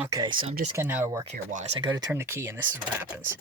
Okay, so I'm just getting out of work here, Wise. I go to turn the key and this is what happens.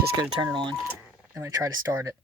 Just go to turn it on. I'm going to try to start it.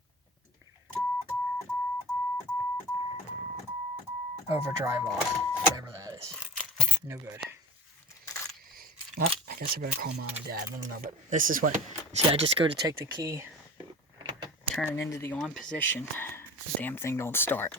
Overdrive off, whatever that is. No good. Well, I guess I better call mom and dad. I don't know, but this is what... See, I just go to take the key, turn it into the on position. The damn thing don't start.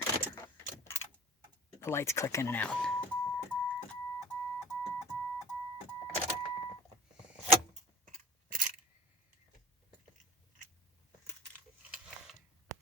The lights click in and out.